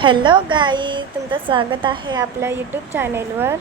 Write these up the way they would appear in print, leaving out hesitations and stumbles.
Hello गाई, तुमचं स्वागत आहे आपल्या यूट्यूब चॅनेलवर.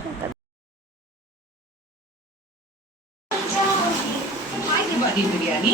बिरयानी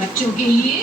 बच्चों के लिए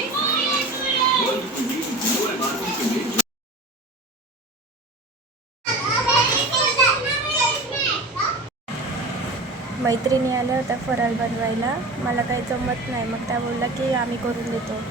मैत्रिणी आल्या होत्या फराळ बनवायला. मला काही जमत नाही, मग त्या बोलल्या की आम्ही करून देतो.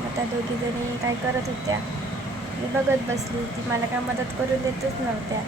मग त्या दोघीजणी काय करत होत्या, मी बघत बसली. ती मला काय मदत करून देतच नव्हत्या.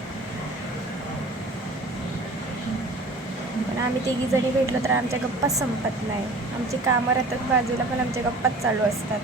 पण आम्ही तिघीजणी भेटलो तर आमच्या गप्पाच संपत नाही. आमची कामं राहतात बाजूला, पण आमच्या गप्पाच चालू असतात.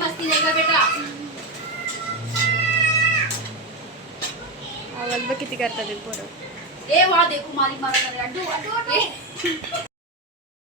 मस्ती नाही का बेटा. आवाज बघ किती करतात ते पोरं.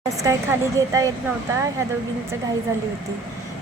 बस काय खाली घेता येत नव्हता. ह्या दोघींचं घाई झाली होती.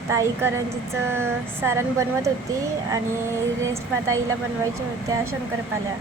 ताई करंजीचं सारण बनवत होती आणि रेशमा ताईला बनवायच्या होत्या शंकरपाल्या.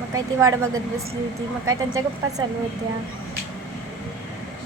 मग काय ती वाट बघत बसली होती. मग काय त्यांच्या गप्पा चालू होत्या.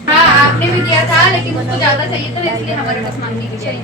आपने भी दिया था लेकिन उसको ज्यादा चाहिए तो इसलिए हमारे पास मांगने के लिए आई थी।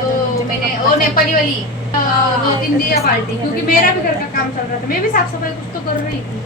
तो मैंने वो नेपाली वाली 2-3 दिया पार्टी, क्योंकि मेरा भी घर का काम चल रहा था. मैं भी साफ सफाई कुछ तो कर रही थी.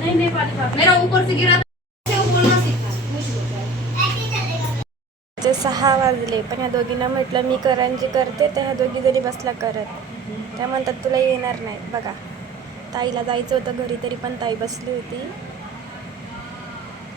नहीं नेपाली पार्टी मेरा ऊपर से गिरा था, वो बोलना सीखा. 6 वाजले, पण ह्या दोघींना म्हटलं मी करंजी करते, तर ह्या दोघी जरी बसला करत. त्या म्हणतात तुला येणार नाही. बघा, ताईला जायचं होतं घरी, तरी पण ताई बसली होती.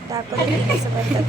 दाखवते कसं करतात.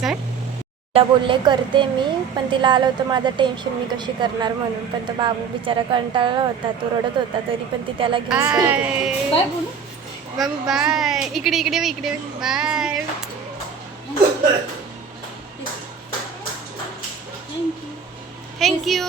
काय तिला बोलले करते मी, पण तिला आलं होतं माझं टेन्शन, मी कशी करणार म्हणून. पण तो बाबू बिचारा कंटाळला होता, तो रडत होता, तरी पण ती त्याला घेऊन बाबू बाय. इकडे इकडे इकडे बाय. थँक्यू.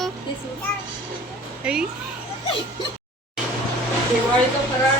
दिवाळीचा फराळ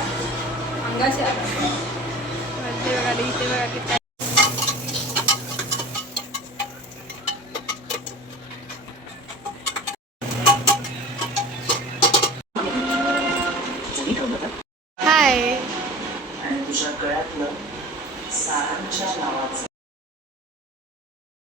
अंगाशी आला. इथे बघा किती. हाय.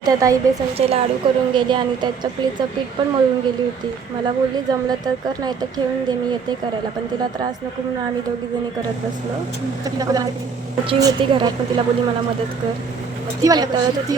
त्या ताई बेसनचे लाडू करून गेले आणि त्या चकलीचं पीठ पण मळून गेली होती. मला बोलली जमलं तर कर, नाही तर ठेवून दे, मी येते करायला. पण तिला त्रास नको म्हणून आम्ही दोघीजणी करत बसलो. ती होती घरात, पण तिला बोलली मला मदत कर. तळत होती.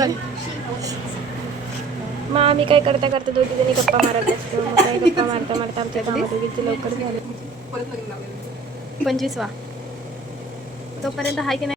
मग आम्ही काय करता करता दोघीजणी गप्पा मारत बसलो. मग काय गप्पा मारता मारता आमच्या कामा दोघीची लवकर झालं. 25वा तोपर्यंत हाय की नाही.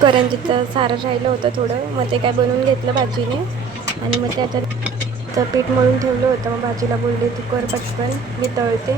करंजीचं सारं राहिलं होतं थोडं, मग ते काय बनवून घेतलं भाजीने. आणि मग त्याच्यात पीठ मळून ठेवलं होतं. मग भाजीला बोलली तू कर पटकन, मी तळते.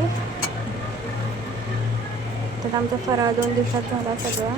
तर आमचा फराळ 2 दिवसात झाला सगळा.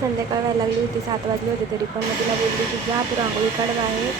संध्याकाळ व्हायला लागली होती, 7 वाजले होते तरी पण. मग तिला बोलली की जा तू रांगोळी काढ बाहेर.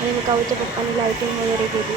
आणि मग काऊच्या पप्पांनी लाईटिंग वगैरे केली.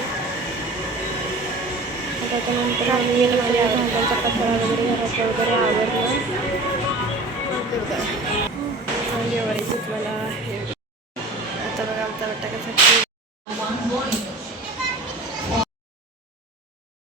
त्याच्यानंतर मी भांड्यांचा कचरा वगैरे घरातलं वगैरे आवरलं. मला आता बघा आमचा बटाटा कसा